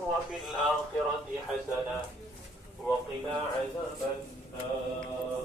وفي الآخرة حسنة وقنا عذاب النار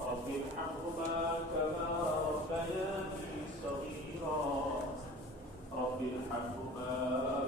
رب ارحمهما كما ربياني صغيرا رب ارحمهما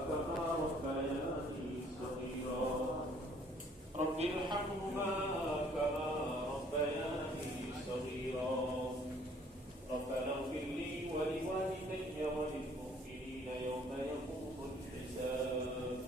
كما ربياني صغيرا رب ارحمهما كما ربياني صغيرا ربنا اغفر لي ولوالدي وللمؤمنين يوم يقوم الحساب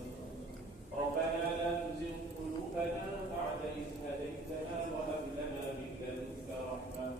ربنا لا تزغ قلوبنا بعد إذ هديتنا وهب لنا من لدنك رحمة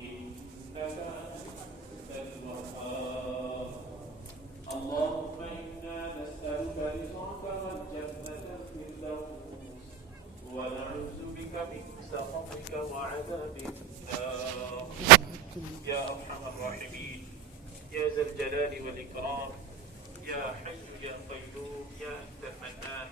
إنك أنت الوهاب اللهم إنا نسألك رضاك والجنة الفردوس ونعوذ بك من سخطك وعذاب النار يا أرحم الراحمين يا ذا الجلال والإكرام يا حي يا قيوم يا أنت المنان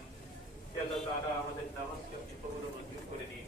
يا الله تعالى আমাদের নামাজকে আপনি কবুল ও মঞ্জুর করে দিন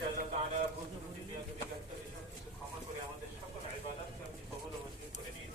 يا الله تعالى বুঝুন দুনিয়াকে বিকাশকারী সব কিছু ক্ষমা করে আমাদের সকল ইবাদতকে আপনি কবুল ও মঞ্জুর করে দিন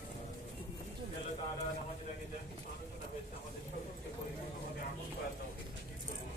يا الله تعالى আমাদের আগে যা কিছু আলোচনা হয়েছে আমাদের সকলকে পরিপূর্ণভাবে আমল করার তৌফিক নসিব করুন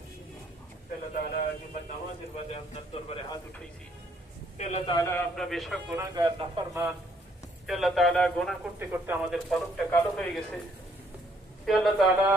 يا الله تعالى জুমার নামাজের বাদে আপনার দরবারে হাত উঠাইছি يا الله تعالى আমরা বেশক গুনাহগার নাফরমান يا الله تعالى গুনাহ করতে করতে আমাদের কলবটা কালো হয়ে গেছে يا الله تعالى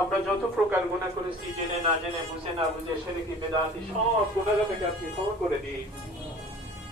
আমরা যত প্রকার গুনাহ করেছি জেনে না জেনে বুঝে না বুঝে শিরকি বিদআতি সব গুনাহগুলোকে আপনি ক্ষমা করে দিন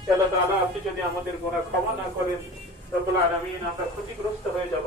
يا الله تعالى আপনি যদি আমাদের গুনাহ ক্ষমা না করেন রব্বুল আলামিন আমরা ক্ষতিগ্রস্ত হয়ে যাব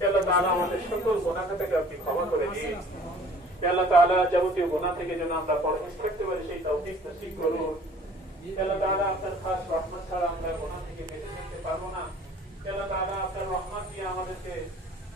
يا الله تعالى আমাদের সকল গুনাহকে আপনি ক্ষমা করে দিন يا الله تعالى যাবতীয় গুনাহ থেকে যেন আমরা পরহেজ করতে পারি সেই তৌফিক নসিব করুন يا الله تعالى আপনার খাস রহমত ছাড়া আমরা গুনাহ থেকে বেঁচে থাকতে পারবো না يا الله تعالى আপনার রহমত দিয়ে আমাদেরকে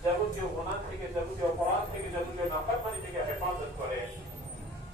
যাবতীয় গুনাহ থেকে যাবতীয় অপরাধ থেকে যাবতীয় নাফরমানি থেকে হেফাজত করেন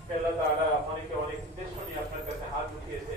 يا الله تعالى অনেকে অনেক উদ্দেশ্য নিয়ে আপনার কাছে হাত উঠিয়েছে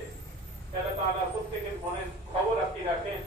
يا الله تعالى প্রত্যেকের মনের খবর আপনি রাখেন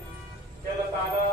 يا الله تعالى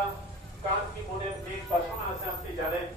কার কি মনের নেক বাসনা আছে আপনি জানেন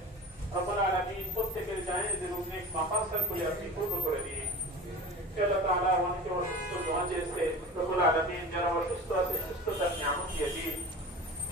রব্বুল আলামিন প্রত্যেকের জায়েজ এবং নেক মাকাসদগুলি আপনি পূর্ণ করে দিন يا الله تعالى অনেকে অসুস্থ দোয়া চেয়েছে রব্বুল আলামিন যারা অসুস্থ আছে সুস্থতার নিয়ামত দিয়ে দিন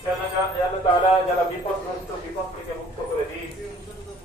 يا الله تعالى যারা বিপদগ্রস্ত বিপদ থেকে মুক্ত করে দিন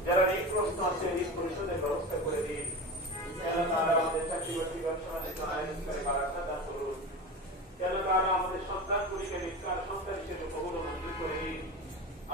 যারা ঋণগ্রস্ত আছে ঋণ পরিশোধের ব্যবস্থা করে দিন يا الله تعالى আমাদের চাকরি বাকরি ব্যবসা বাণিজ্য আয়োজন করে বারাকা দান করুন يا الله تعالى আমাদের সন্তানগুলিকে নেককার সন্তান হিসেবে কবুল ও মঞ্জুর করে দিন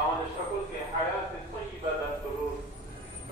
আমাদের সকলকে হায়াতে তয়্যিবা দান করুন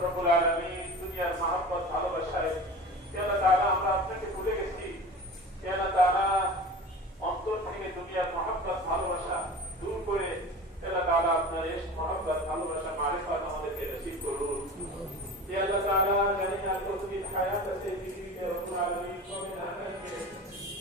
রব্বুল আলামিন দুনিয়ার মহব্বত ভালোবাসায় يا الله تعالى আমরা আপনাকে ভুলে গেছি يا الله تعالى অন্তর থেকে দুনিয়ার মহব্বত ভালোবাসা দূর করে يا الله تعالى আপনার ইশক মহব্বত ভালোবাসা মারিফাত আমাদেরকে নসিব করুন يا الله تعالى জানি না কতদিন হায়াত আছে পৃথিবীতে রব্বুল আলামিন কবে না থাকে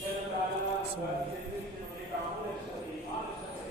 يا الله تعالى অনেক আমলের সাথে ইমানের সাথে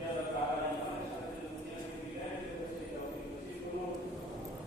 يا الله تعالى ইমানের সাথে দুনিয়াকে বিদায় দিতে নসিব করুন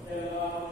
يا الله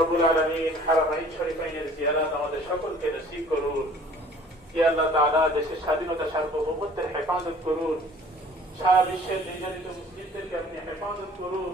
রব্বুল আলামিন হারামাইন শরীফাইনের জিয়ারত আমাদের সকলকে নসিব করুন ইয়া আল্লাহ তাআলা দেশের স্বাধীনতা সার্বভৌমত্বের হেফাজত করুন সারা বিশ্বের নির্যাতিত মুসলিমদেরকে আপনি হেফাজত করুন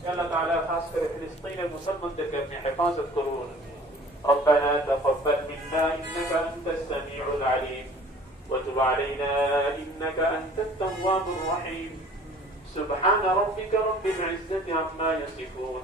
ইয়া আল্লাহ তাআলা খাস করে ফিলিস্তিনের মুসলমানদেরকে আপনি হেফাজত করুন ربنا تقبل منا إنك أنت السميع العليم وتب علينا إنك أنت التواب الرحيم سبحان ربك رب العزة عما يصفون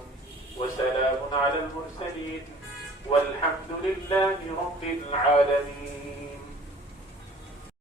وسلام على المرسلين والحمد لله رب العالمين